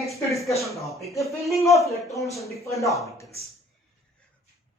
next discussion topic, the filling of electrons in different orbitals.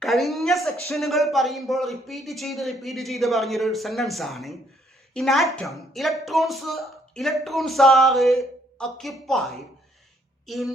കഴിഞ്ഞ സെക്ഷനുകൾ പറയുമ്പോൾ repeat ചെയ്ത് പറഞ്ഞൊരു സെന്റൻസ് ആണ്. In atom electrons are occupied in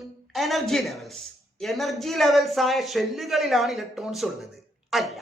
energy levels. Energy levels ആയ ഷെല്ലുകളിലാണ് electrons ഉള്ളത് അല്ല.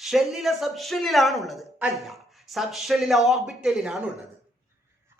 ഷെല്ലിലെ സബ്ഷെല്ലിലാണ് ഉള്ളത് അല്ല. സബ്ഷെല്ലിലെ ഓർബിറ്റലിലാണ് ഉള്ളത്.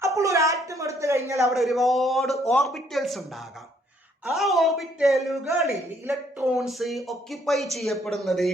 അപ്പോൾ ഒരു ആറ്റം എടുത്തു കഴിഞ്ഞാൽ അവിടെ ഒരുപാട് ഓർബിറ്റൽസ് ഉണ്ടാകാം. ആ ഓർബിറ്റലുകളിൽ ഇലക്ട്രോൺസ് ഒക്യുപ്പൈ ചെയ്യപ്പെടുന്നത്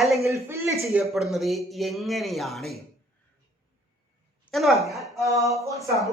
അല്ലെങ്കിൽ ഫില്ല് ചെയ്യപ്പെടുന്നത് എങ്ങനെയാണ് എന്ന് പറഞ്ഞാൽ, ഫോർ എക്സാമ്പിൾ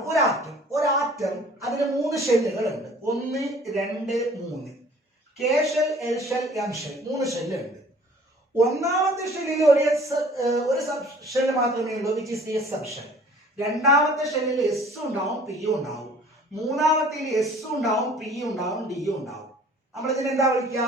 ഒരാറ്റം അതിന് 3 ഷെല്ലുകൾ ഉണ്ട്. 1, 2, 3. K shell, L shell, M shell, 3 ഷെല്ലുണ്ട്. ഒന്നാമത്തെ ഷെല്ലിൽ ഒരു സബ് ഷെൽ മാത്രമേ ഉള്ളൂ, which is A sub shell. രണ്ടാമത്തെ ഷെല്ലിൽ എസ് ഉണ്ടാവും, പി ഉണ്ടാവും. മൂന്നാമത്തേൽ എസ് ഉണ്ടാവും, പി ഉണ്ടാവും, ഡി ഉണ്ടാവും. നമ്മൾ ഇതിന് എന്താ വിളിക്കുക?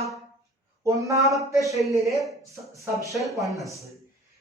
ഒന്നാമത്തെ ഷെല്ലിലെ സബ് ഷെൽ 1s,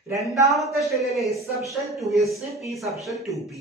രണ്ടാമത്തെ ഷെല്ലിലെ s sub shell 2s, p sub shell 2p.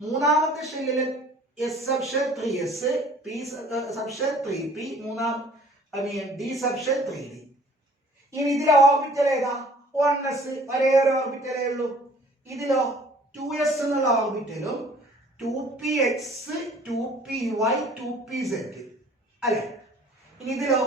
മൂന്നാമത്തെ ഷെല്ലിലെ s sub shell 3s, p sub shell 3p, d sub shell 3d. ഇനി ഇതിലെ ഓർബിറ്റൽ ഏതാ? 1s, ഒരേ ഒരു ഓർബിറ്റലേ ഉള്ളൂ. ഇതിലോ 2s എന്നുള്ള ഓർബിറ്റലും 2px, 2py, 2pz അല്ലെ. ഇനി ഇതിലോ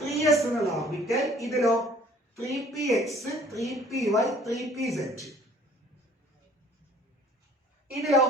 3s എന്നുള്ള ഓർബിറ്റൽ, ഇതിലോ 3px, 3py, 3pz. ഇതിലോ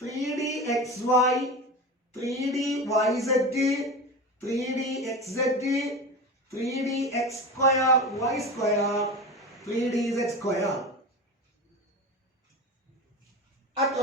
3dxy, 3dyz, 3dxz, 3dx square, y square, 3dz square.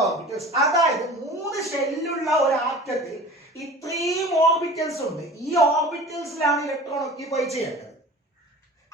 Orbitals. അതായത് 3 ഷെല്ലുള്ള ഒരു ആറ്റത്തിൽ ഇത്രയും ഓർബിറ്റൽസ് ഉണ്ട്. ഈ ഓർബിറ്റൽസിലാണ് ഇലക്ട്രോൺ ഒക്യുപ്പൈ ചെയ്യേണ്ടത്.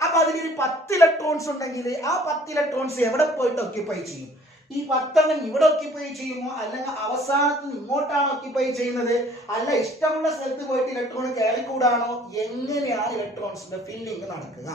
അപ്പൊ അതിലൊരു 10 ഇലക്ട്രോൺസ് ഉണ്ടെങ്കിൽ ആ 10 ഇലക്ട്രോൺസ് എവിടെ പോയിട്ട് ഒക്യുപ്പൈ ചെയ്യും? ഈ 10 ഇവിടെ ഒക്യുപ്പൈ ചെയ്യുമോ, അല്ലെങ്കിൽ അവസാനത്ത് ഇങ്ങോട്ടാണ് ഒക്യുപ്പൈ ചെയ്യുന്നത്, അല്ല ഇഷ്ടമുള്ള സ്ഥലത്ത് പോയിട്ട് ഇലക്ട്രോൺ കയറിക്കൂടാണോ? എങ്ങനെയാണ് ഇലക്ട്രോൺസിന്റെ ഫില്ലിംഗ് നടക്കുക?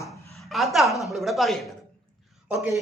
അതാണ് നമ്മൾ ഇവിടെ പറയേണ്ടത്. ഓക്കെ,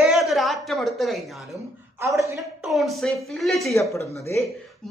ഏതൊരു ആറ്റം എടുത്തു കഴിഞ്ഞാലും അവിടെ ഇലക്ട്രോൺസ് ഫില്ല് ചെയ്യപ്പെടുന്നത്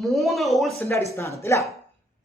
3 റൂൾസിന്റെ അടിസ്ഥാനത്തിലാണ്.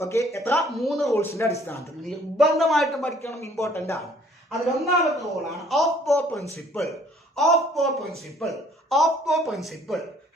ഓക്കെ, എത്ര? 3 റൂൾസിന്റെ അടിസ്ഥാനത്തിൽ നിർബന്ധമായിട്ടും പഠിക്കണം, ഇമ്പോർട്ടന്റ് ആണ്. അതിലൊന്നാമത്തെ റൂളാണ് ഓപ്പോ പ്രിൻസിപ്പിൾ.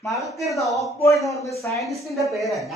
മറക്കരുത്, ഓപ്പോ എന്ന് പറയുന്നത് സയന്റിസ്റ്റിന്റെ പേരല്ല.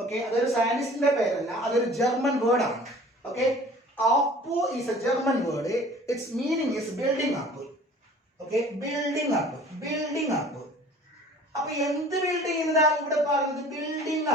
ഓക്കെ, അതൊരു സയന്റിസ്റ്റിന്റെ പേരല്ല, അതൊരു ജർമ്മൻ വേർഡ് ആണ്. Okay, Oppo is A German word. It's meaning is building up. Okay, building up. അപ്പൊ എന്ത് ബിൽഡ് ചെയ്യുന്നതാണ് ഇവിടെ പറയുന്നത്? Building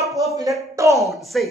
up of electrons.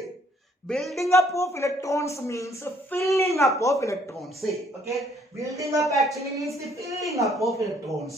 Building up of electrons means filling up of electrons. Okay, building up actually means the filling up of electrons.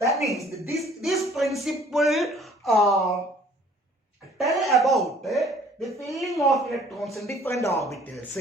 That means this principle tell about the filling of electrons in different orbitals.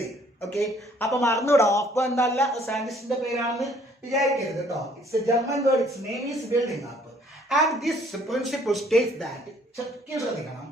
Okay, അപ്പൊ മറന്നുകൂടാ, Oppo എന്നല്ല സയന്റിസ്റ്റിന്റെ പേരാണെന്ന് വിചാരിക്കരുത് കേട്ടോ. It's A German word. It's name is building up. And this principle States that, ശ്രദ്ധിക്കണം,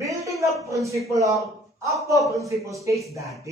building up principle or upper principle states that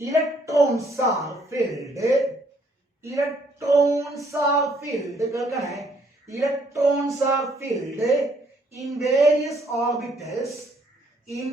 electrons are filled in various orbitals in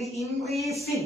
the increasing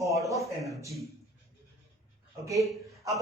order of energy. Okay,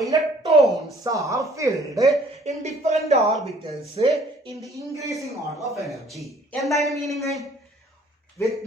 electrons are filled in different orbitals in the increasing order of energy. എന്താണ് meaning?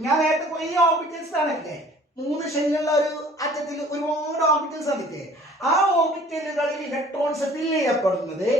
ഞാൻ നേരത്തെ കുറേ orbitals ആണല്ലേ, 3 ഷെല്ലുള്ള ഒരു ആറ്റത്തിൽ ഒരുപാട് orbitals ആണില്ലേ. ആ ഓർബിറ്റലുകളിൽ electrons fill ചെയ്യപ്പെടുന്നത്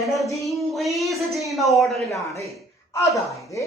എനർജി ഇൻക്രീസ് ചെയ്യുന്ന ഓർഡറിലാണ്. അതായത്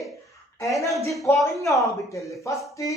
എനർജി കുറഞ്ഞ ഓർബിറ്റലിൽ ഫസ്റ്റ്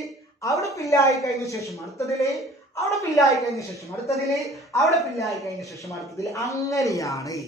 അവിടെ ഫില്ലായി കഴിഞ്ഞ ശേഷം അടുത്തതില്, അവിടെ ഫില്ലായി കഴിഞ്ഞ ശേഷം അടുത്തതില്, അവിടെ ഫില്ലായി കഴിഞ്ഞ ശേഷം അടുത്തതില്, അങ്ങനെയാണ്.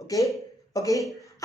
ഓക്കെ,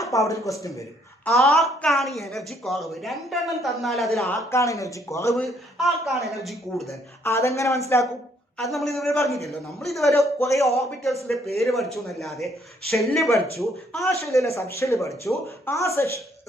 അപ്പൊ അവിടെ ഒരു ക്വസ്റ്റ്യൻ വരും, ആർക്കാണ് എനർജി കുറവ്? 2 എണ്ണം തന്നാൽ അതിൽ ആർക്കാണ് എനർജി കുറവ്, ആർക്കാണ് എനർജി കൂടുതൽ? അതെങ്ങനെ മനസ്സിലാക്കും? അത് നമ്മൾ ഇതുവരെ പറഞ്ഞില്ലല്ലോ. നമ്മൾ ഇതുവരെ കുറെ ഓർബിറ്റൽസിന്റെ പേര് പഠിച്ചു എന്നല്ലാതെ ഷെല്ല് പഠിച്ചു, ആ ഷെല്ലിലെ സബ്ഷെല്ല് പഠിച്ചു, ആ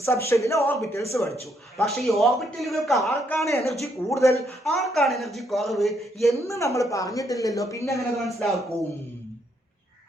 സബ്ഷെല്ലിലെ ഓർബിറ്റൽസ് പഠിച്ചു. പക്ഷെ ഈ ഓർബിറ്റലുകൾക്ക് ആർക്കാണ് എനർജി കൂടുതൽ, ആർക്കാണ് എനർജി കുറവ് എന്ന് നമ്മൾ പറഞ്ഞിട്ടില്ലല്ലോ. പിന്നെ എങ്ങനെ മനസ്സിലാക്കും?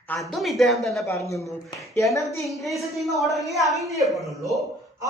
അതും ഇദ്ദേഹം തന്നെ പറഞ്ഞു. എനർജി ഇൻക്രീസ് ചെയ്യുന്ന ഓർഡറിലേ അറേഞ്ച് ചെയ്യപ്പെടുള്ളൂ.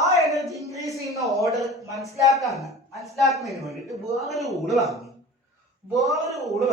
ആ എനർജി ഇൻക്രീസ് ചെയ്യുന്ന ഓർഡർ മനസ്സിലാക്കുന്നതിന് വേണ്ടിയിട്ട് വേറൊരു റൂള്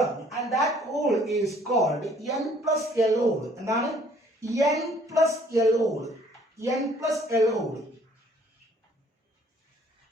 പറഞ്ഞു. And that rule is called N+L rule. എന്താണ്? N+L rule.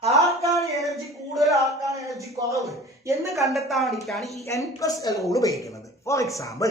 ആർക്കാണ് എനർജി കൂടുതൽ, ആർക്കാണ് എനർജി കുറവ് എന്ന് കണ്ടെത്താൻ വേണ്ടിയിട്ടാണ് ഈ N+L റൂൾ ഉപയോഗിക്കുന്നത്. ഫോർ എക്സാമ്പിൾ,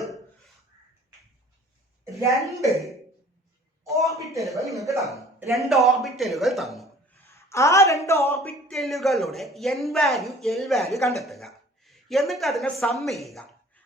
2 ഓർബിറ്റലുകൾ നിങ്ങൾക്ക് തന്നു. 2 ഓർബിറ്റലുകൾ തന്നു. ആ 2 ഓർബിറ്റലുകളുടെ N വാല്യൂ L വാല്യൂ കണ്ടെത്തുക. എന്നിട്ട് അതിനെ സം ചെയ്യുക.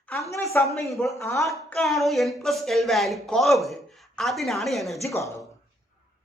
അങ്ങനെ സം ചെയ്യുമ്പോൾ ആർക്കാണോ N+L വാല്യൂ കുറവ് അതിനാണ് എനർജി കുറവ്.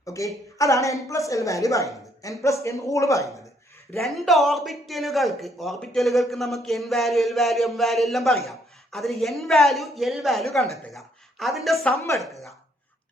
ഓക്കെ, അതാണ് N+L വാല്യൂ പറയുന്നത്, N+N റൂൾ പറയുന്നത്. 2 ഓർബിറ്റലുകൾക്ക് നമുക്ക് N value L value M value എല്ലാം പറയാം. അതിന് N വാല്യൂ L വാല്യൂ കണ്ടെത്തുക, അതിന്റെ സം എടുക്കുക.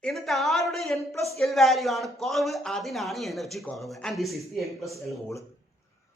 എന്നിട്ട് ആരുടെ N+L വാല്യൂ ആണ് കുറവ് അതിനാണ് എനർജി കുറവ്. And this is the N+L rule.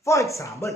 For example,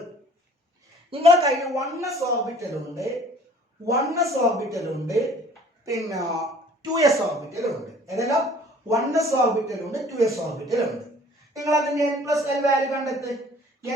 നിങ്ങളുടെ കയ്യിൽ 1s ഓർബിറ്റലുണ്ട്, 1s ഓർബിറ്റലുണ്ട്, പിന്നെ 2s ഓർബിറ്റലുണ്ട്. ഏതെല്ലാം? 1s ഓർബിറ്റലുണ്ട്, 2s ഓർബിറ്റലുണ്ട്. നിങ്ങൾ അതിന്റെ N+L വാല്യൂ കണ്ടെത്ത്.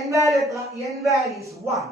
N വാല്യൂ എത്ര? N value is 1.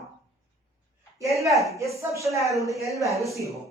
L value S subshell ആയതുകൊണ്ട് L value 0.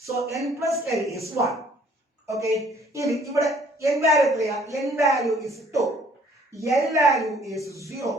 So N+L is 1. Okay, ഇനി ഇവിടെ N വാല്യൂ എത്രയാ? N value is 2. L value is 0.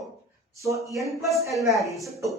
So N+L value is 2.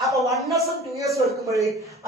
അപ്പൊ 1s ഉം 2s എടുക്കുമ്പോൾ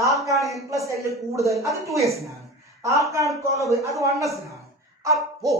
ആർക്കാണ് N+L കൂടുതൽ? അത് 2s-നാണ്. ആർക്കാണ് കുറവ്? അത് 1s-നാണ്. അപ്പോൾ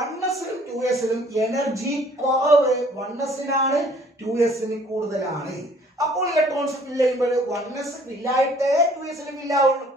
1s-ലും 2s-ലും എനർജി കുറവ് 1s-നാണ്, 2s-ന് കൂടുതലാണ്. അപ്പോൾ ഇലക്ട്രോൺസ് ഫില്ല് ചെയ്യുമ്പോൾ 1s ഫില്ലായിട്ടേ 2s-ന് ഫില്ലാവുള്ളൂ.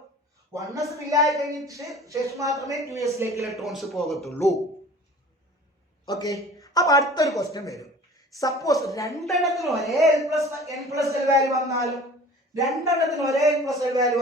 1s ഫില്ലായി കഴിഞ്ഞിട്ട് ശേഷം മാത്രമേ 2s-ലേക്ക് ഇലക്ട്രോൺസ് പോകത്തുള്ളൂ. ഓക്കെ, അപ്പൊ അടുത്തൊരു ക്വസ്റ്റ്യൻ വരും. സപ്പോസ് രണ്ടെണ്ണത്തിന് ഒരേ N+L വാല്യൂ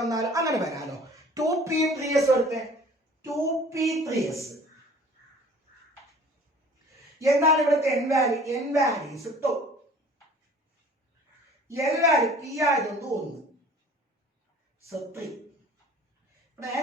വന്നാലും, അങ്ങനെ വരാലോ. 2p3s എടുത്തേ. 2p3s എന്താണ് ഇവിടുത്തെ N value? N value is 2. L value p ആയതുകൊണ്ട് 1. So 3.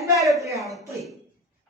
N വാല്യൂ എത്രയാണ്? 3.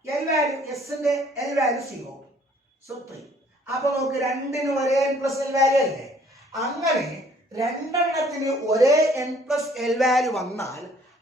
L വാല്യൂ S-ന്റെ L വാല്യൂ 0. So 3. അപ്പൊ നമുക്ക് രണ്ടിനും ഒരേ N+L വാല്യൂ അല്ലേ? അങ്ങനെ രണ്ടെണ്ണത്തിന് ഒരേ N+L വാല്യൂ വന്നാൽ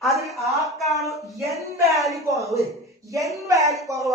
അതിൽ ആർക്കാണോ N വാല്യൂ കുറവ്,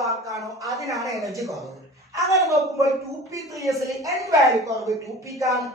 ആർക്കാണോ അതിനാണ് എനർജി കുറവ്. അങ്ങനെ നോക്കുമ്പോൾ 2p3s-ൽ N വാല്യൂ കുറവ് 2p-ക്കാണ്.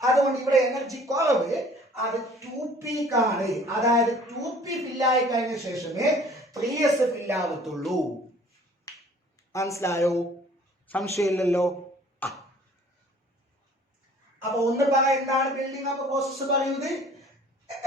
അതുകൊണ്ട് ഇവിടെ എനർജി കുറവ് അത് 2p-ക്കാണ്. അതായത് 2p ഫില്ലായി കഴിഞ്ഞ ശേഷമേ 3s ഫില്ലാവത്തുള്ളൂ. മനസ്സിലായോ? സംശയമില്ലല്ലോ. അപ്പൊ ഒന്ന് പറ, എന്താണ് ബിൽഡിംഗ് അപ്പ് പ്രോസസ് പറയുന്നത്?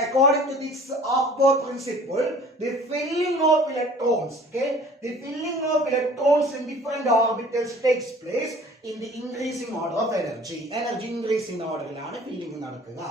According to this Aufbau principle, the filling of electrons, the filling of electrons in different orbitals takes place in the increasing order of energy. Energy increasing order-ലാണ് filling നടക്കുക.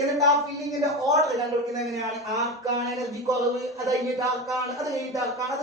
എന്നിട്ട് ആ ഫില്ലിങ്ങിന്റെ ഓർഡർ കണ്ടുപിടിക്കുന്നത് എങ്ങനെയാണ്? ആർക്കാണ് energy കുറവ്, അത് കഴിഞ്ഞിട്ട് ആർക്കാണ്, അത്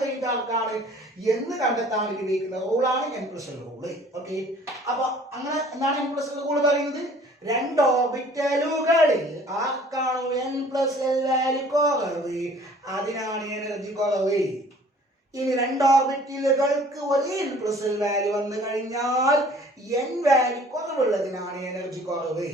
കഴിഞ്ഞിട്ട് ആർക്കാണ് എന്ന് കണ്ടെത്താൻ വേണ്ടി ഉപയോഗിക്കുന്ന റൂളാണ് N+L റൂള്. ഓക്കെ, അപ്പൊ അങ്ങനെ എന്താണ് N+L റൂള് പറയുന്നത്? 2 ഓർബിറ്റലുകളിൽ ആർക്കാണോ N+L വാല്യൂ കുറവ് അതിനാണ് എനർജി കുറവ്. ഇനി 2 ഓർബിറ്റലുകൾക്ക് ഒരേ N+L വാല്യൂ വന്നു കഴിഞ്ഞാൽ N വാല്യൂ കുറവുള്ളതിനാണ് എനർജി കുറവ്.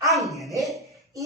അങ്ങനെ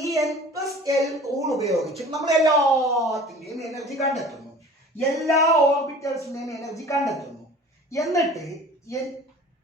ഈ N+L റൂൾ ഉപയോഗിച്ച് നമ്മൾ എല്ലാത്തിന്റെയും എനർജി കണ്ടെത്തുന്നു, എല്ലാ ഓർബിറ്റൽസിന്റെയും എനർജി കണ്ടെത്തുന്നു. എന്നിട്ട്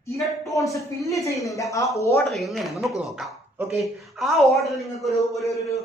ഇലക്ട്രോൺസ് ഫില്ല് ചെയ്യുന്നതിന്റെ ആ ഓർഡർ എങ്ങനെ നമുക്ക് നോക്കാം. ഓക്കെ, ആ ഓർഡർ നിങ്ങൾക്ക് ഒരു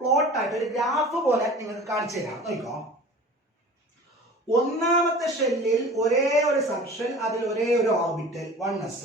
പ്ലോട്ടായിട്ട് ഒരു ഗ്രാഫ് പോലെ നിങ്ങൾക്ക് കാണിച്ചു തരാം. നോക്കോ, ഒന്നാമത്തെ ഷെല്ലിൽ ഒരേ ഒരു സബ്ഷെൽ, അതിൽ ഒരേ ഒരു ഓർബിറ്റൽ 1s.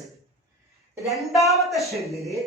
രണ്ടാമത്തെ ഷെല്ലില്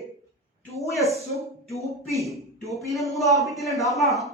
2s-ഉം 2p-യും. 2p-യിൽ 3 ഓർബിറ്റൽ ഉണ്ട്. ഓർമ്മയാണോ?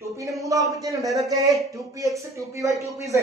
2p-യിൽ 3 ഓർബിറ്റൽ ഉണ്ട്. ഏതൊക്കെ? 2px, 2py, 2pz.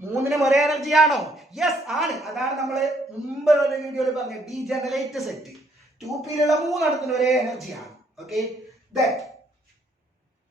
മൂന്നിനും ഒരേ എനർജി ആണോ? യെസ് ആണ്. അതാണ് നമ്മൾ മുമ്പ് ഒരു വീഡിയോയിൽ പറഞ്ഞ ഡീജനറേറ്റ് സെറ്റ്. 2p-യിലുള്ള 3 ഒരേ എനർജിയാണ്. ഓക്കെ,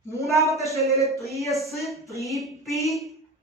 മൂന്നാമത്തെ ഷെല്ലിൽ 3s 3p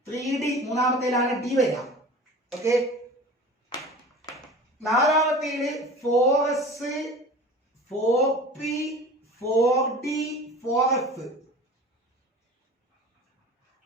3d, മൂന്നാമത്തേലാണ് d വരിക. ഓക്കെ, നാലാമത്തേല് 4s 4p 4d 4f,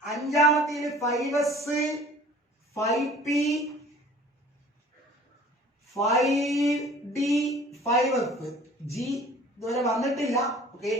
അഞ്ചാമത്തേല് 5s 5p 5d 5f, g ഇതുവരെ വന്നിട്ടില്ല. ഓക്കെ,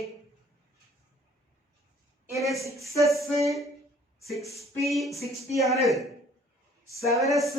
ഇനി 6s 6p 6d അങ്ങനെ വരും, 7s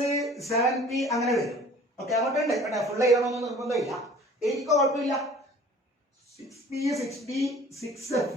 7p അങ്ങനെ വരും. ഓക്കെ, അങ്ങോട്ടുണ്ട് കേട്ടോ, ഫുൾ എഴുതണമെന്ന് നിർബന്ധമില്ല, എനിക്ക് കുഴപ്പമില്ല. 6p 6d 6f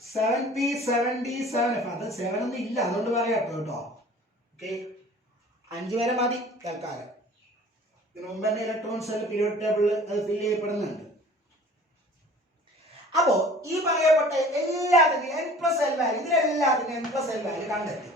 7p 7d 7f, അത് 7 ഒന്നും ഇല്ല, അതുകൊണ്ട് പറയാം കേട്ടോ. ഓക്കെ, 5 വരെ മതി തൽക്കാലം. ഇതിനു മുമ്പ് തന്നെ ഇലക്ട്രോൺസ് പീരിയോഡിക് ടേബിളിൽ അത് ഫില്ല് ചെയ്യപ്പെടുന്നുണ്ട്. അപ്പോ ഈ പറയപ്പെട്ട എല്ലാത്തിനും n+l വാല്യൂ, ഇതിലെല്ലാത്തിനും n+l വാല്യൂ കണ്ടെത്തി.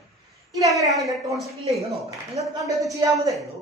ഇതെങ്ങനെയാണ് ഇലക്ട്രോൺസ് ഫില്ല് ചെയ്യുന്നത് നോക്കാം. നിങ്ങൾക്ക് കണ്ടെത്തി ചെയ്യാവുന്നതേ ഉള്ളൂ.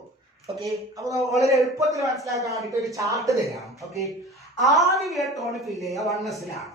ഓക്കെ, അപ്പൊ വളരെ എളുപ്പത്തിൽ മനസ്സിലാക്കാൻ വേണ്ടിയിട്ട് ഒരു ചാർട്ട് തരാം. ഓക്കെ, ആദ്യം ഇലക്ട്രോൺ ഫില്ല് ചെയ്യുക 1sലാണ്.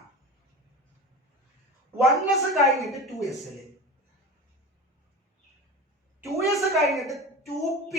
1s കഴിഞ്ഞിട്ട് 2sൽ, 2s കഴിഞ്ഞിട്ട് 2p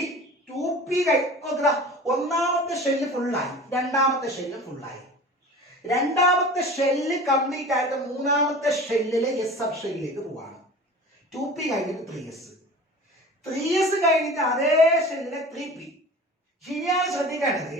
നോക്കുക. ഒന്നാമത്തെ ഷെല്ല് ഫുള്ളായി, രണ്ടാമത്തെ ഷെല്ല് ഫുള്ളായി. രണ്ടാമത്തെ ഷെല്ല് കംപ്ലീറ്റ് ആയിട്ട് മൂന്നാമത്തെ ഷെല്ലില് എസ് സബ് ഷെല്ലിലേക്ക് പോവാണ്. 2p കഴിഞ്ഞിട്ട് 3s, 3s കഴിഞ്ഞിട്ട് അതേ ഷെല്ലിലെ 3p. ശരിയാണ് ശ്രദ്ധിക്കേണ്ടത്,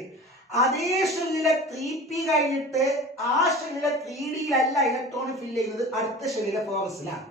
അതേ ഷെല്ലിലെ 3p കഴിഞ്ഞിട്ട് ആ ഷെല്ലിലെ 3dയിലല്ല ഇലക്ട്രോൺ ഫില്ല് ചെയ്യുന്നത്, അടുത്ത ഷെല്ലിലെ 4sലാണ്.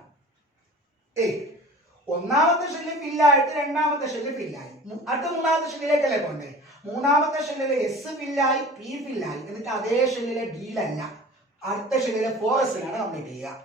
ഒന്നാമത്തെ ഷെല്ല് ഫില്ലായിട്ട് രണ്ടാമത്തെ ഷെല്ല് ഫില്ലായി, അടുത്ത മൂന്നാമത്തെ ഷെല്ലിലേക്കല്ലേ പോണ്ടേ. മൂന്നാമത്തെ ഷെല്ലിലെ എസ് ഫില്ലായി, പി ഫില്ലായി, എന്നിട്ട് അതേ ഷെല്ലിലെ ഡിയിലല്ല, അടുത്ത ഷെല്ലിലെ 4sലാണ് കംപ്ലീറ്റ് ചെയ്യുക.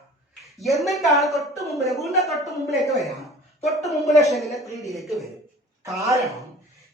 എന്നിട്ടാണ് തൊട്ട് മുമ്പിലെ, വീണ്ടും തൊട്ട് മുമ്പിലേക്ക് വരാം, തൊട്ട് മുമ്പിലെ ഷെല്ലിലെ 3dയിലേക്ക് വരും. കാരണം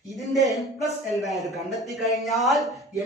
ഇതിന്റെ n+l വാല്യൂ കണ്ടെത്തി കഴിഞ്ഞാൽ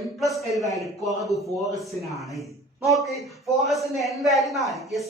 n+l വാല്യൂ കുറവ് 4sനാണ്. നോക്ക്, 4sന്റെ n value 4,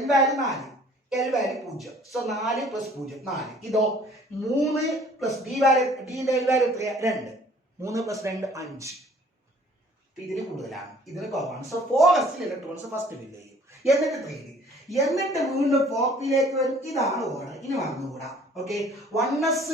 n value 4, l value 0. So 4 + 0 4. ഇതോ 3 + d വാല്യൂ, d-ന്റെ l വാല്യൂ 2, 3 + 2 5. ഇതിന് കൂടുതലാണ്, ഇതിന് കുറവാണ്. സോ 4sൽ ഇലക്ട്രോൺസ് ഫസ്റ്റ് ഫില്ല് ചെയ്യും, എന്നിട്ട് 3d, എന്നിട്ട് വീണ്ടും 4pയിലേക്ക് വരും. ഇതാണ് ഓർഡർ. ഇനി വന്നുകൂടാ. Okay, 1s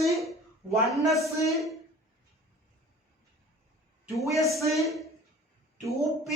2s 2p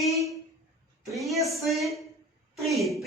3s 3p,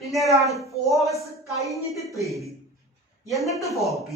പിന്നെ ഏതാണ് 4s കഴിഞ്ഞിട്ട് 3d, എന്നിട്ട് 4p,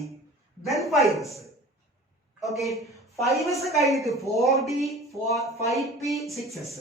then 5s. Okay, 5s കഴിഞ്ഞിട്ട് 4d 5p 6s,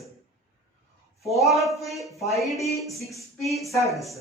4f 5d 6p 7s.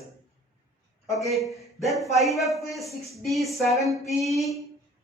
Okay, then 5f 6d 7p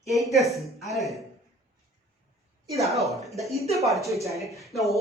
8s അങ്ങനെ വരും. ഇതാണ് ഓർഡർ. ഇത് പഠിച്ചു വെച്ചാൽ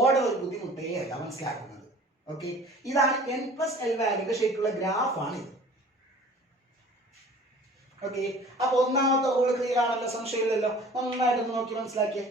ഓർഡർ ഒരു ബുദ്ധിമുട്ടേ അല്ല മനസ്സിലാക്കുന്നത്. ഓക്കെ, ഇതാണ് n+l വാല്യൂന്റെ ശരിക്കുള്ള ഗ്രാഫാണ് ഇത്. ഓക്കെ, അപ്പൊ ഒന്നാമത്തെ റൂൾ ക്ലിയർ ആണല്ലോ, സംശയമില്ലല്ലോ. നന്നായിട്ടൊന്ന് നോക്കി മനസ്സിലാക്കിയേ.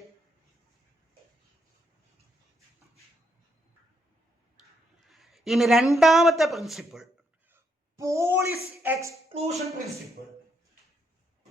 ഇനി രണ്ടാമത്തെ principle, Pauli's exclusion principle.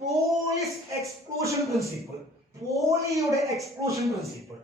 Pauli's exclusion principle, പോളിയുടെ എക്സ്ക്ലൂഷൻ പ്രിൻസിപ്പിൾ.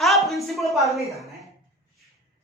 ആ പ്രിൻസിപ്പിൾ പറഞ്ഞതാണ്,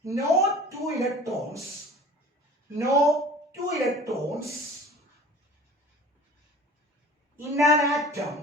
no two electrons in an atom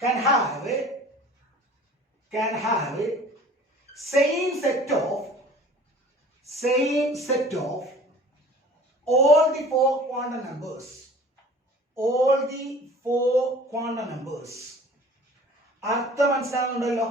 can have same set of all the four quantum numbers. അർത്ഥം മനസ്സിലാകുന്നുണ്ടല്ലോ.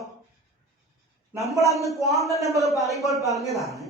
നമ്മൾ അന്ന് ക്വാണ്ടം നമ്പർ പറയുമ്പോൾ പറഞ്ഞതാണ്,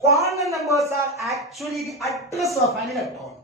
quantum numbers are actually the address of an electron.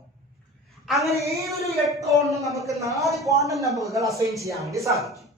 അങ്ങനെ ഏതൊരു ഇലക്ട്രോണിനും നമുക്ക് 4 ക്വാണ്ടം നമ്പറുകൾ അസൈൻ ചെയ്യാൻ വേണ്ടി സാധിക്കും.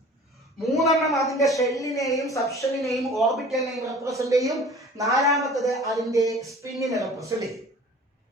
3 അതിന്റെ ഷെല്ലിനെയും സബ്ഷെല്ലിനെയും ഓർബിറ്റലിനെയും റെപ്രസെന്റ് ചെയ്യും, 4 അതിന്റെ സ്പിന്നിനെ റെപ്രസെന്റ് ചെയ്യും.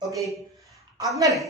ഓക്കെ, അങ്ങനെ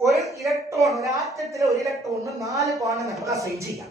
ഒരു ഇലക്ട്രോൺ, ഒരു ആറ്റത്തിലെ ഒരു ഇലക്ട്രോണിന് 4 ക്വാണ്ടം നമ്പർ അസൈൻ ചെയ്യാം.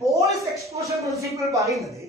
പോളിസ് എക്സ്ക്ലൂഷൻ പ്രിൻസിപ്പിൾ പറയുന്നത്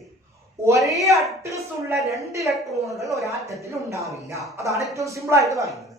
ഒരേ അഡ്രസ് ഉള്ള 2 ഇലക്ട്രോണുകൾ ഒരു ആറ്റത്തിൽ ഉണ്ടാവില്ല. അതാണ് ഏറ്റവും സിമ്പിൾ ആയിട്ട് പറയുന്നത്.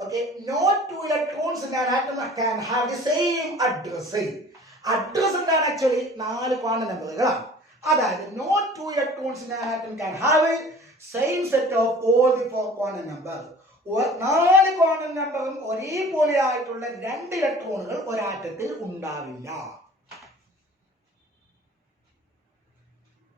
Okay, no two electrons in an atom can have the same address. Address എന്താണ് ആക്ച്വലി 4 ക്വാണ്ടം നമ്പറുകളാണ്. അതായത് no two electrons in an atom can have a same set of all the 4 quantum numbers. 4 quantum നമ്പറും ഒരേപോലെ ആയിട്ടുള്ള 2 ഇലക്ട്രോണുകൾ ഒരാറ്റത്തിൽ ഉണ്ടാവില്ല.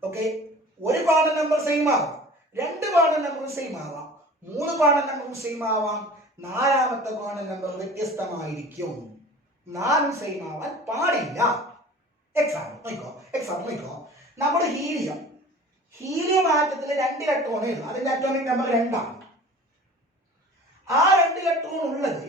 Okay, ഒരു quantum number same ആവാം, 2 quantum നമ്പറും സെയിം ആവാം, 3 ക്വാണ്ടം നമ്പറും സെയിം ആവാം, 4ാമത്തെ ക്വാണ്ടം നമ്പർ വ്യത്യസ്തമായിരിക്കും. 4 സെയിം ആവാൻ പാടില്ല. എക്സാമ്പിൾ നോക്കോ, നമ്മുടെ ഹീലിയം ആറ്റത്തിൽ 2 ഇലക്ട്രോണേ ഉള്ളൂ. അതിന്റെ അറ്റോമിക് നമ്പർ 2 ആണ്. ആ 2 ഇലക്ട്രോൺ ഉള്ളത്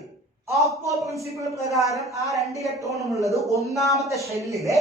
ഓഫ് പ്രിൻസിപ്പിൾ പ്രകാരം ആ 2 ഇലക്ട്രോണും ഉള്ളത് 1ാമത്തെ ഷെല്ലിലെ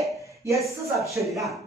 എസ് സബ്ഷെല്ലിലാണ്.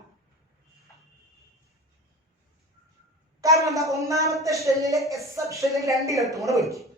കാരണം എന്താ, 1ാമത്തെ ഷെല്ലിലെ എസ് സബ് ഷെല്ലിൽ 2 ഇലക്ട്രോൺ പിടിക്കും.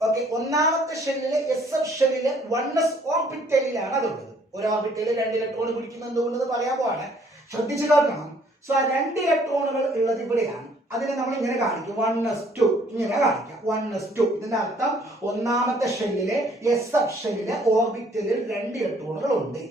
ഓക്കെ, 1ാമത്തെ ഷെല്ലിലെ എസ് സബ് ഷെല്ലിലെ 1s ഓർബിറ്റലിലാണ് അതുള്ളത്. ഒരു ഓർബിറ്റലിൽ 2 ഇലക്ട്രോൺ പിടിക്കുന്നത് എന്തുകൊണ്ടെന്ന് പറയാൻ പോവാണ്, ശ്രദ്ധിച്ചു കേൾക്കണം. സോ ആ 2 ഇലക്ട്രോണുകൾ ഉള്ളത് ഇവിടെയാണ്. അതിനെ നമ്മൾ ഇങ്ങനെ കാണിക്കും, 1s2 ഇങ്ങനെ കാണിക്കാം, 1s2. ഇതിന്റെ അർത്ഥം 1ാമത്തെ ഷെല്ലിലെ എസ് സബ് ഷെല്ലിലെ ഓർബിറ്റലിൽ 2 ഇലക്ട്രോണുകൾ ഉണ്ട്.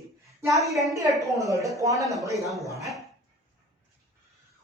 ഞാൻ ഈ 2 ഇലക്ട്രോണുകളുടെ ക്വാണ്ടം നമ്പർ എഴുതാൻ പോവാണ്.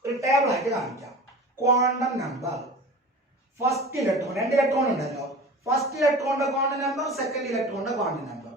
ഒരു ടേബിൾ ആയിട്ട് കാണിക്കാം. Quantum number, first electron, 2 electron ഉണ്ടല്ലോ, ഫസ്റ്റ് ഇലക്ട്രോണിന്റെ ക്വാണ്ടം നമ്പർ, സെക്കൻഡ് ഇലക്ട്രോണിന്റെ quantum number,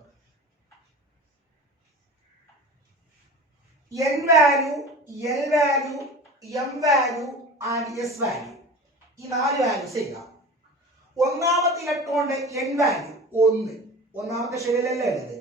n value, l value, m value and s value. ഈ 4 വാല്യൂസ് എഴുതാം. 1ാമത്തെ ഇലക്ട്രോണിന്റെ n വാല്യൂ 1, 1ാമത്തെ ഷെല്ലിലല്ലേ ഉള്ളത്.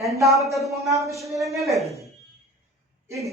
2ാമത്തേതും 1ാമത്തെ ഷെല്ലിൽ തന്നെയല്ലേ ഉള്ളത്. ഇനി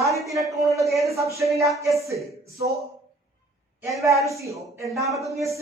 ആദ്യത്തെ ഇലക്ട്രോൺ ഉള്ളത് ഏത് സബ് ഷെല്ലിലാ, s. സോ l വാല്യൂ 0, 2ാമത്തേതും s.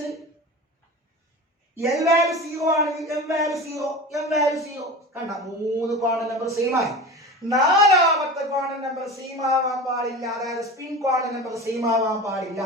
l വാല്യൂ 0 ആണെങ്കിൽ m വാല്യൂ 0, m വാല്യൂ 0. കണ്ട, 3 ക്വാണ്ടം നമ്പർ സെയിം ആയി. 4ാമത്തെ ക്വാണ്ടം നമ്പർ സെയിം ആവാൻ പാടില്ല, അതായത് സ്പിൻ ക്വാണ്ടം നമ്പർ സെയിം ആവാൻ പാടില്ല.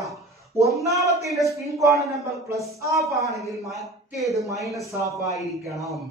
1ാമത്തെ സ്പിൻ ക്വാണ്ടം നമ്പർ +12 ആണെങ്കിൽ മറ്റേത് -12 ആയിരിക്കണം.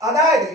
അതായത്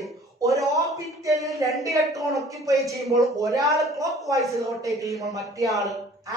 ഒരു ഓർബിറ്റലിൽ 2 ഇലക്ട്രോൺ ഒക്യുപ്പൈ ചെയ്യുമ്പോൾ ഒരാൾ ക്ലോക്ക് വൈസ് റൊട്ടേറ്റ് ചെയ്യുമ്പോൾ മറ്റേ ആൾ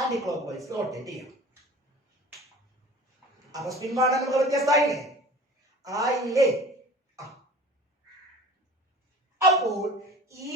ആന്റി ക്ലോക്ക് വൈസ് റൊട്ടേറ്റ് ചെയ്യണം. അപ്പൊ സ്പിൻ ക്വാണ്ടം നമ്പർ വ്യത്യസ്തമായില്ലേ, ആയില്ലേ? അപ്പോൾ ഈ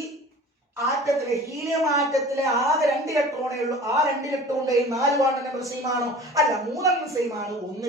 ആറ്റത്തിലെ ഹീലിയം ആറ്റത്തിലെ ആകെ 2 ഇലക്ട്രോണേ ഉള്ളൂ. ആ 2 ഇലക്ട്രോണിന്റെയും 4 ക്വാണ്ടം നമ്പർ സെയിം ആണോ? അല്ല, 3 സെയിം ആണ്, 1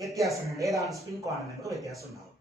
വ്യത്യാസമുണ്ട്. ഏതാണ്? സ്പിൻ ക്വാണ്ടം നമ്പർ വ്യത്യാസം ഉണ്ടാവും.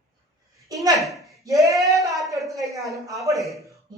ഇങ്ങനെ ഏത് ആറ്റം എടുത്തു കഴിഞ്ഞാലും അവിടെ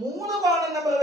3 ക്വാണ്ടം നമ്പർ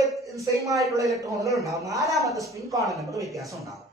സെയിം ആയിട്ടുള്ള ഇലക്ട്രോണുകൾ ഉണ്ടാവും, 4ാമത്തെ സ്പിൻ ക്വാണ്ടം നമ്പർ വ്യത്യാസം ഉണ്ടാവും.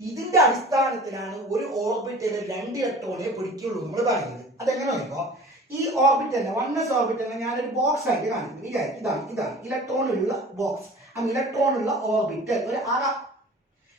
ഇതിന്റെ അടിസ്ഥാനത്തിലാണ് ഒരു ഓർബിറ്റലിൽ 2 ഇലക്ട്രോണെ പിടിക്കുള്ളൂ നമ്മൾ പറയുന്നത്. അതെങ്ങനെ നോക്കോ, ഈ ഓർബിറ്റലിനെ 1s ഓർബിറ്റലിനെ ഞാനൊരു ബോക്സ് ആയിട്ട് കാണിക്കുന്നു. ഇതാണ് ഇലക്ട്രോൺ ഉള്ള ബോക്സ്. ആ ഇലക്ട്രോൺ ഉള്ള ഓർബിറ്റൽ ഒരു അറ,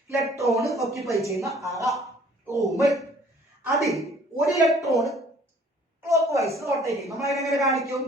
ഇലക്ട്രോൺ ഒക്യുപ്പൈ ചെയ്യുന്ന അറ, റൂം. അതിൽ ഒരു ഇലക്ട്രോൺ ക്ലോക്ക് വൈസ് റൊട്ടേറ്റ് ചെയ്യും. നമ്മൾ അതിനെങ്ങനെ കാണിക്കും?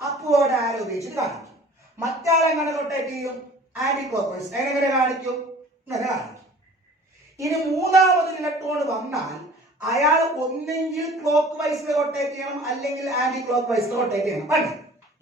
അപ്വേർഡ് ആരോ ഉപയോഗിച്ചിട്ട് കാണിക്കും. മറ്റാളെങ്ങനെ റൊട്ടേറ്റ് ചെയ്യും? Anticlockwise. അതിനെങ്ങനെ കാണിക്കും? ഇങ്ങനെ കാണിക്കും. ഇനി 3ാമത് ഇലക്ട്രോൺ വന്നാൽ അയാൾ ഒന്നെങ്കിൽ ക്ലോക്ക് വൈസ് റൊട്ടേറ്റ് ചെയ്യണം, അല്ലെങ്കിൽ ആന്റി ക്ലോക്ക് വൈസ് റൊട്ടേറ്റ് ചെയ്യണം. അല്ലേ?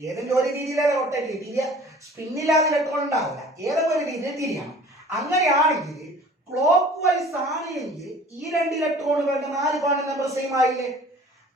ഏതെങ്കിലും ഒരു രീതിയിലാണ് റൊട്ടേറ്റ് ചെയ്യുക. സ്പിന്നില്ലാതെ ഇലക്ട്രോൺ ഉണ്ടാവില്ല, ഏതെങ്കിലും ഒരു രീതിയിൽ തിരിയണം. അങ്ങനെയാണെങ്കിൽ ക്ലോക്ക് വൈസ് ആണെങ്കിൽ ഈ 2 ഇലക്ട്രോണുകളുടെ 4 ക്വാണ്ടം നമ്പർ സെയിം ആയില്ലേ?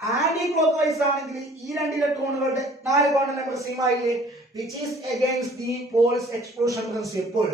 ആന്റി ക്ലോക്ക് വൈസ് ആണെങ്കിൽ ഈ 2 ഇലക്ട്രോണുകളുടെ 4 ക്വാണ്ടം നമ്പർ സെയിം ആയില്ലേ? Which is against the Paul's exclusion principle.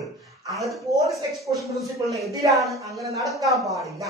അത് പോൾസ് എക്സ്ക്ലൂഷൻ പ്രിൻസിപ്പിളിന് എതിരാണ്, അങ്ങനെ നടക്കാൻ പാടില്ല.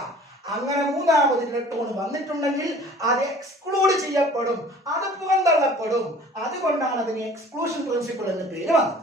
അങ്ങനെ 3ാമത് ഇലക്ട്രോൺ വന്നിട്ടുണ്ടെങ്കിൽ അത് എക്സ്ക്ലൂഡ് ചെയ്യപ്പെടും, അത് പുറന്തള്ളപ്പെടും. അതുകൊണ്ടാണ് അതിന് എക്സ്ക്ലൂഷൻ പ്രിൻസിപ്പിൾ എന്ന പേര് വന്നത്.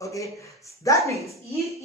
ഓക്കെ, ദാറ്റ് മീൻസ്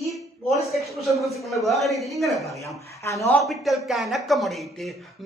ഈ പോളിസ് എക്സ്ക്ലൂഷൻ പ്രിൻസിപ്പിളിനെ വേറെ രീതിയിൽ ഇങ്ങനെ പറയാം: an orbital can accommodate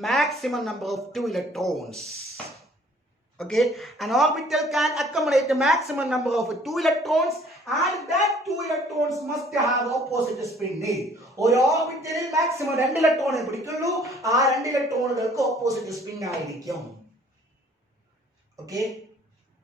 maximum number of 2 electrons. Okay, an orbital can accommodate a maximum number of 2 electrons, and that 2 electrons must have opposite spin. ഒരു ഓർബിറ്റലിൽ maximum 2 ഇലക്ട്രോണെ പിടിക്കുള്ളൂ, ആ 2 ഇലക്ട്രോണുകൾക്ക് opposite spin ആയിരിക്കും. Okay,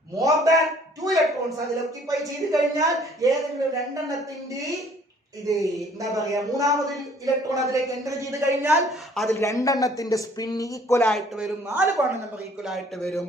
more than 2 electrons അതിൽ occupy ചെയ്ത് കഴിഞ്ഞാൽ ഏതെങ്കിലും 2 എണ്ണത്തിന്റെ ഇത് എന്താ പറയാ, 3ാമത് ഇലക്ട്രോൺ അതിലേക്ക് എൻ്റർ ചെയ്ത് കഴിഞ്ഞാൽ അതിൽ 2 എണ്ണത്തിന്റെ സ്പിൻ ഈക്വൽ ആയിട്ട് വരും, 4 ക്വാണ്ടം നമ്പർ ഈക്വൽ ആയിട്ട് വരും.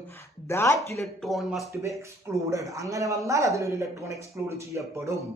That electron must be excluded. അങ്ങനെ വന്നാൽ അതിലൊരു ഇലക്ട്രോൺ എക്സ്ക്ലൂഡ് ചെയ്യപ്പെടും.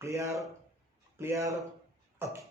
ക്ലിയർ? ഓക്കെ,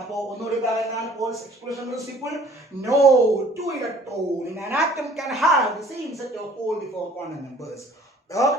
അപ്പോൾ ഒന്നുകൂടി പറയുന്നതാണ് Pauli's exclusion principle. No two electron in an atom can have the same set of all the four quantum numbers. Or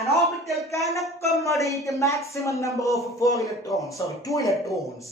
an orbital can accommodate the maximum number of two electrons,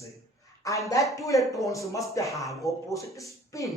and that two electrons must have opposite spin.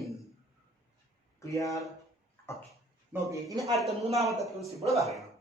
Clear? Okay. നോക്കി ഇനി അടുത്ത മൂന്നാമത്തെ principle പറയണം.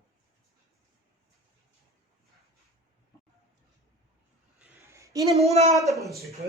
ഇനി മൂന്നാമത്തെ principle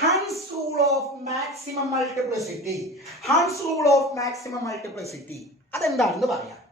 Hund's rule of maximum multiplicity. Hund's rule of maximum multiplicity അതെന്താണെന്ന് പറയാം.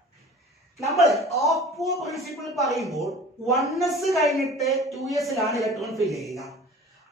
നമ്മൾ ഓപ്പോ പ്രിൻസിപ്പിൾ പറയുമ്പോൾ 1s കഴിഞ്ഞിട്ട് 2sലാണ് ഇലക്ട്രോൺ ഫിൽ ചെയ്യുക,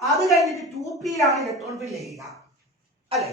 അത് കഴിഞ്ഞിട്ട് 2pയിലാണ് ഇലക്ട്രോൺ ഫിൽ ചെയ്യുക അല്ലെ.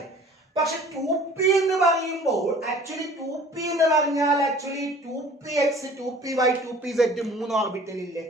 പക്ഷെ 2p എന്ന് പറയുമ്പോൾ ആക്ച്വലി 2p എന്ന് പറഞ്ഞാൽ actually 2px 2py 2pz 3 orbital ഇല്ലേ.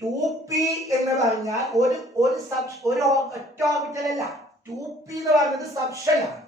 2p എന്ന് പറഞ്ഞാൽ ഒരു ഒറ്റ ഓർബിറ്റൽ അല്ല. 2p എന്ന് പറയുന്നത് സബ്ഷെൽ ആണ്.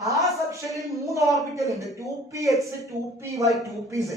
ആ സബ്ഷെല്ലിൽ 3 ഓർബിറ്റൽ ഉണ്ട്, 2px 2py 2pz.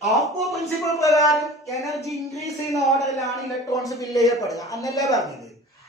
Oppo principle പ്രകാരം എനർജി ഇൻക്രീസ് ചെയ്യുന്ന ഓർഡറിലാണ് ഇലക്ട്രോൺസ് ഫിൽ ചെയ്യപ്പെടുക എന്നല്ലേ പറഞ്ഞത്.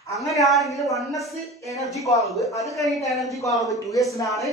അങ്ങനെയാണെങ്കിൽ 1s എനർജി കുറവ്, അത് കഴിഞ്ഞിട്ട് എനർജി കുറവ് 2sനാണ്,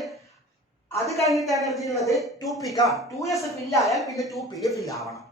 അത് കഴിഞ്ഞിട്ട് എനർജി ഉള്ളത് 2pക്കാണ്. 2s ഫില്ലായാൽ പിന്നെ 2pയിൽ ഫിൽ ആവണം.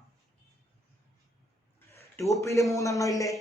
2pയിൽ 3 എണ്ണം ഇല്ലേ,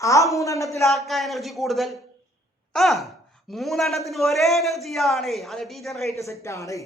ആ 3 എണ്ണത്തിൽ ആർക്കാ എനർജി കൂടുതൽ? 3 എണ്ണത്തിന് ഒരേ എനർജിയാണ്, അത് ഡീജനറേറ്റ് സെറ്റ് ആണ്.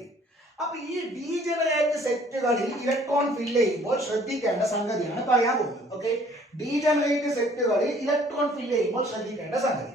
അപ്പൊ ഈ ഡീജനറേറ്റ് സെറ്റുകളിൽ ഇലക്ട്രോൺ ഫില്ല് ചെയ്യുമ്പോൾ ശ്രദ്ധിക്കേണ്ട സംഗതിയാണ് പറയാൻ പോകുന്നത്. ഓക്കെ, ഡീജനറേറ്റ് സെറ്റുകളിൽ ഇലക്ട്രോൺ ഫില്ല് ചെയ്യുമ്പോൾ ശ്രദ്ധിക്കേണ്ട സംഗതി.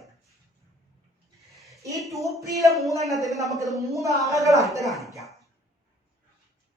ഈ 2pയിലെ 3 എണ്ണത്തിന് നമുക്കിത് 3 അറകളായിട്ട് കാണിക്കാം.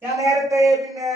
ഞാൻ നേരത്തെ പിന്നെ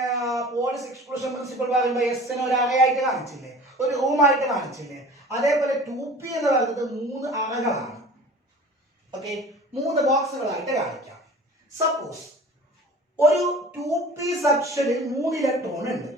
പോളിസ് എക്സ്ക്ലൂഷൻ പ്രിൻസിപ്പിൾ പറയുമ്പോൾ എസ്സിനെ ഒരു അറയായിട്ട് കാണിച്ചില്ലേ, ഒരു റൂമായിട്ട് കാണിച്ചില്ലേ. അതേപോലെ 2p എന്ന് പറയുന്നത് 3 അറകളാണ്. ഓക്കെ, 3 ബോക്സുകളായിട്ട് കാണിക്കാം. സപ്പോസ് ഒരു 2p സബ്ഷെല്ലിൽ 3 ഇലക്ട്രോൺ ഉണ്ട്.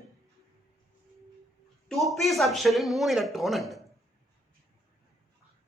2p സബ്ഷെല്ലിൽ 3 ഇലക്ട്രോൺ ഉണ്ട്.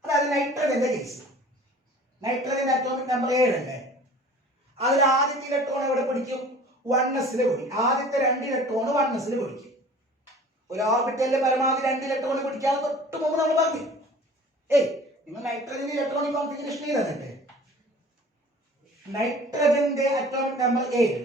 അതായത് നൈട്രജന്റെ കേസ്. നൈട്രജന്റെ അറ്റോമിക് നമ്പർ 7 അല്ലേ. അതിൽ ആദ്യത്തെ ഇലക്ട്രോൺ എവിടെ പിടിക്കും? 1sൽ പിടിക്കും. ആദ്യത്തെ 2 ഇലക്ട്രോൺ 1sൽ പിടിക്കും. ഒരു ഓർബിറ്റലിലെ പരമാവധി 2 ഇലക്ട്രോൺ പിടിക്കാതെ തൊട്ട് മുമ്പ് നമ്മൾ പറഞ്ഞു, നിങ്ങൾ നൈട്രജന്റെ ഇലക്ട്രോണിക് കോൺഫിഗറേഷൻ ചെയ്തിട്ട് നൈട്രജന്റെ അറ്റോമിക് നമ്പർ 7,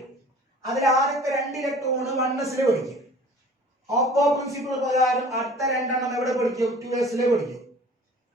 അതിൽ ആദ്യത്തെ 2 ഇലക്ട്രോൺ 1sൽ പിടിക്കും. ഓപ്പോ പ്രിൻസിപ്പിൾ പ്രകാരം അടുത്ത 2 എണ്ണം എവിടെ പിടിക്കും? 2sൽ പിടിക്കും.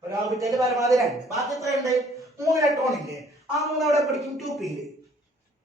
ഒരു ഓർബിറ്റലിൽ പരമാവധി 2, ബാക്കി എത്രയുണ്ട്? 3 ഇലക്ട്രോൺ ഇല്ലേ, ആ 3 എവിടെ പിടിക്കും? 2pയിൽ.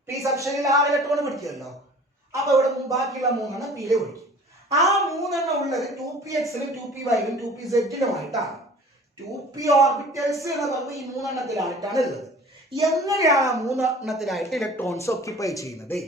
പി സബ്ഷനിൽ 6 ഇലക്ട്രോൺ പിടിക്കുമല്ലോ, അപ്പൊ ഇവിടെ ബാക്കിയുള്ള 3 എണ്ണം പിയിൽ പിടിക്കും. ആ 3 എണ്ണം ഉള്ളത് 2pxലും 2pyലും 2pzലുമായിട്ടാണ്. 2p ഓർബിറ്റൽസ് എന്ന് പറയുമ്പോൾ ഈ 3 എണ്ണത്തിലായിട്ടാണ് ഉള്ളത്. എങ്ങനെയാണ് ആ 3 എണ്ണത്തിലായിട്ട് ഇലക്ട്രോൺസ് ഒക്യുപ്പൈ ചെയ്യുന്നത്?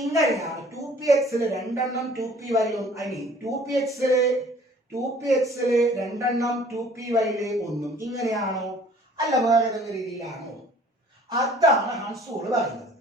ഇങ്ങനെയാണ്. 2pxല് 2 എണ്ണം 2pyലും, ഐ മീൻ 2pxല് 2 എണ്ണം 2pyല് 1. ഇങ്ങനെയാണോ അല്ല വേറെ ഏതെങ്കിലും രീതിയിലാണോ? അതാണ് ഹൺസ് റൂൾ പറയുന്നത്.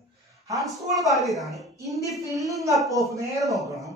ഹൺസ് റൂൾ പറയുന്നതാണ് in the filling up of, നേരെ നോക്കണം,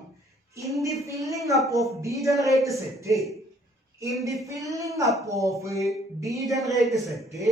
in the filling up of degenerate set, in the filling up of degenerate set,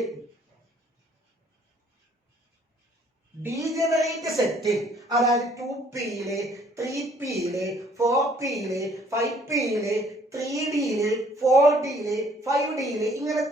degenerate set അതായത് 2pയില് 3pയില് 4pയില് 5pയില് 3dയില് 4dയില് 5dയില് ഇങ്ങനെ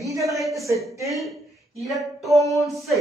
ഡീജനറേറ്റ് സെറ്റിൽ ഇലക്ട്രോൺസ്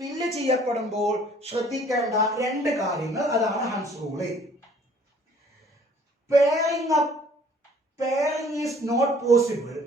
ഫില്ല് ചെയ്യപ്പെടുമ്പോൾ ശ്രദ്ധിക്കേണ്ട 2 കാര്യങ്ങൾ, അതാണ് Hund's rule. Pairing is not possible.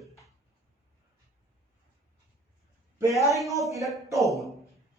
Pairing of electron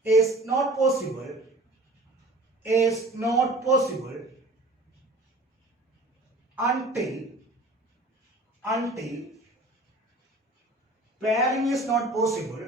is not possible until pairing is not possible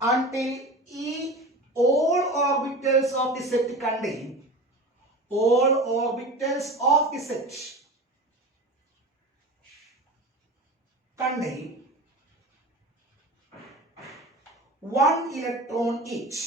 until all orbitals of the set contain one electron each.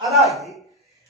അതായത്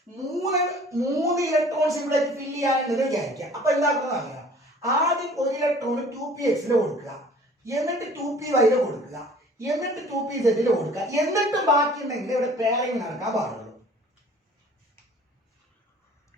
3 electrons ഇവിടെ ഫിൽ ചെയ്യാനുണ്ടെന്ന് വിചാരിക്കുക. അപ്പൊ എന്താക്കുന്നത് അറിയാം, ആദ്യം 1 ഇലക്ട്രോൺ 2pxല് കൊടുക്കുക, എന്നിട്ട് 2pyല് കൊടുക്കുക, എന്നിട്ട് 2pzല് കൊടുക്കുക, എന്നിട്ട് ബാക്കി ഉണ്ടെങ്കിൽ ഇവിടെ പെയറിംഗ് നടക്കാൻ പാടുള്ളൂ.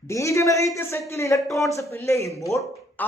ഡീജനറേറ്റ് സെറ്റിൽ ഇലക്ട്രോൺസ് ഫില്ല് ചെയ്യുമ്പോൾ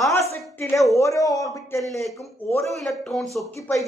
ആ സെറ്റിലെ ഓരോ ഓർബിറ്റലിലേക്കും ഓരോ ഇലക്ട്രോൺസ് ഒക്യുപ്പൈ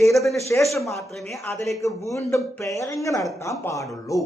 ചെയ്തതിന് ശേഷം മാത്രമേ അതിലേക്ക് വീണ്ടും പെയറിംഗ് നടത്താൻ പാടുള്ളൂ.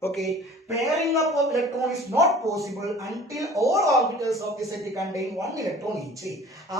Okay, pairing up of electron is not possible until all orbitals of the set contain one electron each.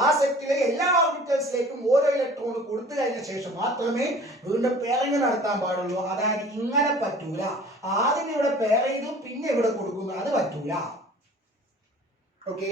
ആ സെറ്റിലെ എല്ലാ ഓർബിറ്റൽസിലേക്കും ഓരോ ഇലക്ട്രോൺ കൊടുത്തു കഴിഞ്ഞ ശേഷം മാത്രമേ വീണ്ടും പെയറിംഗ് നടത്താൻ പാടുള്ളൂ. അതായത് ഇങ്ങനെ പറ്റൂല, ആദ്യം ഇവിടെ പെയർ ചെയ്തു പിന്നെ ഇവിടെ കൊടുക്കുന്നു, അത് പറ്റൂല. ഓക്കെ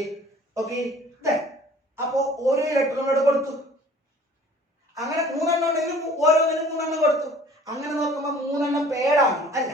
ഓക്കെ, അപ്പോ ഓരോ ഇലക്ട്രോൺ ഇവിടെ കൊടുത്തു. അങ്ങനെ 3 എണ്ണം ഉണ്ടെങ്കിൽ ഓരോന്നിനും 3 എണ്ണം കൊടുത്തു. അങ്ങനെ നോക്കുമ്പോൾ 3 എണ്ണം പേടാണ്. അല്ല,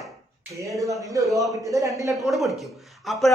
പേട് പറഞ്ഞെങ്കിൽ ഒരു ഓർബിറ്റിൽ 2 ഇലക്ട്രോൺ പഠിക്കും. അപ്പോൾ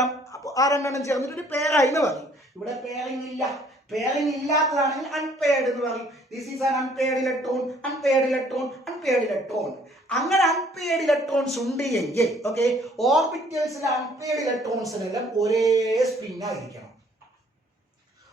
ആ 2 എണ്ണം ചേർന്നിട്ട് ഒരു പേരായി എന്ന് പറയും. ഇവിടെ പെയറിംഗ് ഇല്ല. പെയറിംഗ് ഇല്ലാത്തതാണെങ്കിൽ അൺപെയർഡ് എന്ന് പറയും. This is an unpaired electron, unpaired electron, unpaired electron. അങ്ങനെ അൺപെയർഡ് ഇലക്ട്രോൺസ് ഉണ്ട് എങ്കിൽ ഓക്കെ, ഓർബിറ്റൽസിലെ അൺപെയർഡ് ഇലക്ട്രോൺസിനെല്ലാം ഒരേ സ്പിൻ ആയിരിക്കണം.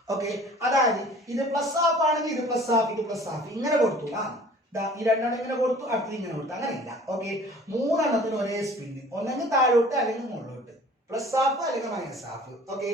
ഓക്കെ, അതായത് ഇത് പ്ലസ് ഹാഫ് ആണെങ്കിൽ ഇത് പ്ലസ് ഹാഫ്, ഇത് പ്ലസ് ഹാഫ്, ഇങ്ങനെ കൊടുത്തു. ഈ 2 എണ്ണം ഇങ്ങനെ കൊടുത്തു, അടുത്ത് ഇങ്ങനെ കൊടുത്തു, അങ്ങനെ ഇല്ല. ഓക്കെ, 3 എണ്ണത്തിന് ഒരേ സ്പിന്ന്, ഒന്നെങ്കിൽ താഴോട്ട് അല്ലെങ്കിൽ മുകളിലോട്ട്, പ്ലസ് ഹാഫ് അല്ലെങ്കിൽ minus half. Okay,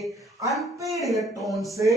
unpaired electrons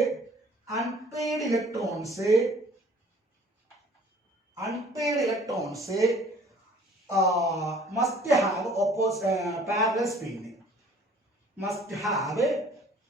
must have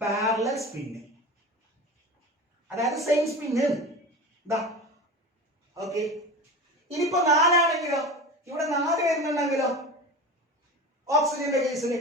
parallel spin. അതായത് സെയിം സ്പിന്ന്. ഓക്കെ, ഇനിയിപ്പോ 4 ആണെങ്കിലോ, ഇവിടെ 4 വരുന്നുണ്ടെങ്കിലോ, ഓക്സിജന്റെ കേസിൽ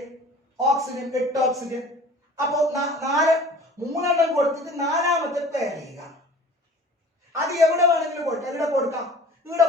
ഓക്സിജൻ 8 ഓക്സിജൻ. അപ്പോ 3 എണ്ണം കൊടുത്തിട്ട് 4ാമത്തെ പെയർ ചെയ്യുക. അത് എവിടെ വേണമെങ്കിലും കൊടുക്കാം, ഇവിടെ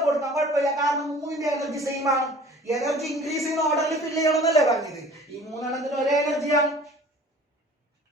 കൊടുക്കാം, കുഴപ്പമില്ല. കാരണം 3ന്റെ എനർജി സെയിം ആണ്. എനർജി ഇൻക്രീസ് ചെയ്യുന്ന ഓർഡറിൽ ഫില്ല് ചെയ്യണമെന്നല്ലേ പറഞ്ഞത്. ഈ 3 എണ്ണത്തിന് ഒരേ എനർജിയാണ്.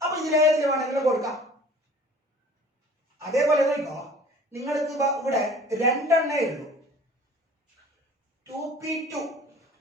അപ്പൊ ഇതിലേതിൽ വേണമെങ്കിലും കൊടുക്കാം. അതേപോലെ നിങ്ങൾക്ക് ഇവിടെ 2 എണ്ണേ ഉള്ളൂ. 2p2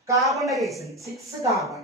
കാർബണിന്റെ കേസിൽ 6 കാർബൺ.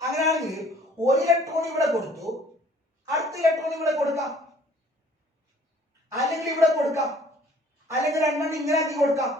അങ്ങനെയാണെങ്കിൽ ഒരു ഇലക്ട്രോൺ ഇവിടെ കൊടുത്തു, അടുത്ത ഇലക്ട്രോൺ ഇവിടെ കൊടുക്കാം, അല്ലെങ്കിൽ ഇവിടെ കൊടുക്കാം, അല്ലെങ്കിൽ 2 എണ്ണം ഇങ്ങനെ ആക്കി കൊടുക്കാം.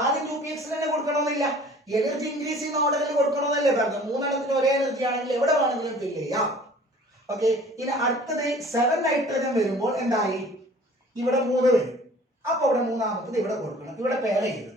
ആദ്യം 2px തന്നെ കൊടുക്കണമെന്നില്ല, എനർജി ഇൻക്രീസ് ചെയ്യുന്ന ഓർഡറിൽ കൊടുക്കണമെന്നല്ലേ പറഞ്ഞു. 3 എണ്ണത്തിന് ഒരേ എനർജി ആണെങ്കിൽ എവിടെ വേണമെങ്കിലും ഫില്ല് ചെയ്യാം. ഓക്കെ, ഇനി അടുത്തത് 7 നൈട്രജൻ വരുമ്പോൾ എന്തായി, ഇവിടെ 3 വരും. അപ്പൊ ഇവിടെ 3ാമത്തത് ഇവിടെ കൊടുക്കണം, ഇവിടെ പെയർ ചെയ്ത്.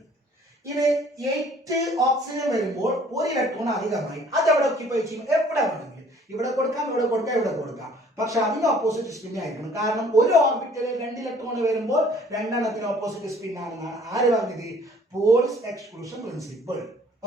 ഇനി 8 ഓക്സിജൻ വരുമ്പോൾ ഒരു ഇലക്ട്രോൺ അധികമായി, അത് എവിടെ ഒക്യുപ്പൈ ചെയ്യും, എവിടെ വേണമെങ്കിലും ഇവിടെ കൊടുക്കാം, ഇവിടെ കൊടുക്കാം, ഇവിടെ കൊടുക്കാം. പക്ഷെ അതിന് ഓപ്പോസിറ്റ് സ്പിൻ ആയിരിക്കണം. കാരണം ഒരു ഓർബിറ്റലിൽ 2 ഇലക്ട്രോൺ വരുമ്പോൾ 2 എണ്ണത്തിന് ഓപ്പോസിറ്റ് സ്പിൻ ആണെന്നാണ് ആര് പറഞ്ഞത്, പോൾസ് എക്സ്ക്ലൂഷൻ പ്രിൻസിപ്പിൾ.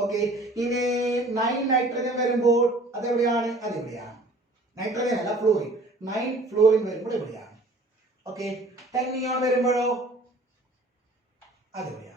ഓക്കെ, ഇനി 9 നൈട്രജൻ വരുമ്പോൾ അതെവിടെയാണ്, അതെവിടെയാണ്, നൈട്രജൻ അല്ല ഫ്ലൂറിൻ. 9 ഫ്ലൂറിൻ വരുമ്പോൾ എവിടെയാണ്. ഓക്കെ, 10 നിയോൺ വരുമ്പോഴോ അതെവിടെയാണ്.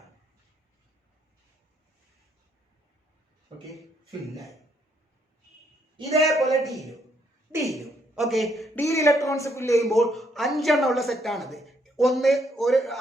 ഓക്കെ, ഫില്ലായി. ഇതേപോലെ ഡിയിലും ഓക്കെ, ഡിയിൽ ഇലക്ട്രോൺസ് ഫില്ല് ചെയ്യുമ്പോൾ 5 എണ്ണം ഉള്ള സെറ്റാണത്.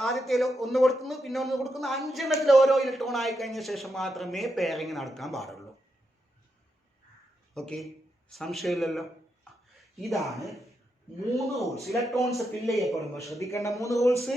ആദ്യത്തേൽ 1 കൊടുക്കുന്നു, പിന്നെ 1 കൊടുക്കുന്നു, 5 എണ്ണത്തിൽ ഓരോ ഇലക്ട്രോൺ ആയി കഴിഞ്ഞ ശേഷം മാത്രമേ പെയറിംഗ് നടക്കാൻ പാടുള്ളൂ. ഓക്കെ, സംശയമില്ലല്ലോ. ഇതാണ് 3 റൂൾസ്. ഇലക്ട്രോൺസ് ഫില്ല് ചെയ്യപ്പെടുമ്പോൾ ശ്രദ്ധിക്കേണ്ട 3 റൂൾസ്.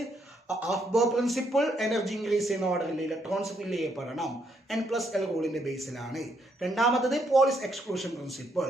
അഫ്ബോ പ്രിൻസിപ്പിൾ, എനർജി ഇൻക്രീസ് ചെയ്യുന്ന ഓർഡറിൽ ഇലക്ട്രോൺസ് ഫില്ല് ചെയ്യപ്പെടണം, N+L റൂളിന്റെ ബേസിലാണ്. രണ്ടാമത്തത് പോളിസ് എക്സ്ക്ലൂഷൻ പ്രിൻസിപ്പിൾ.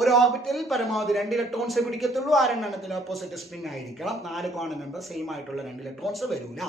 ഒരു ഓർബിറ്റലിൽ പരമാവധി 2 ഇലക്ട്രോൺസ് പിടിക്കത്തുള്ളൂ, ആ 2 എണ്ണത്തിന് ഓപ്പോസിറ്റ് സ്പിൻ ആയിരിക്കണം. 4 ക്വാണ്ടം നമ്പർ സെയിം ആയിട്ടുള്ള 2 ഇലക്ട്രോൺസ് വരൂല.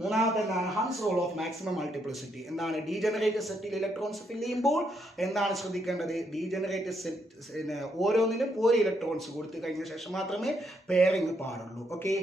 മൂന്നാമത്തെ എന്താണ്, Hund's rule of maximum multiplicity. എന്താണ്, ഡീജനറേറ്റഡ് സെറ്റിൽ ഇലക്ട്രോൺസ് ഫില്ല് ചെയ്യുമ്പോൾ എന്താണ് ശ്രദ്ധിക്കേണ്ടത്, ഡീജനറേറ്റഡ് സെറ്റ് ഓരോന്നിനും 1 ഇലക്ട്രോൺസ് കൊടുത്തു കഴിഞ്ഞ ശേഷം മാത്രമേ പെയറിംഗ് പാടുള്ളൂ. ഓക്കെ.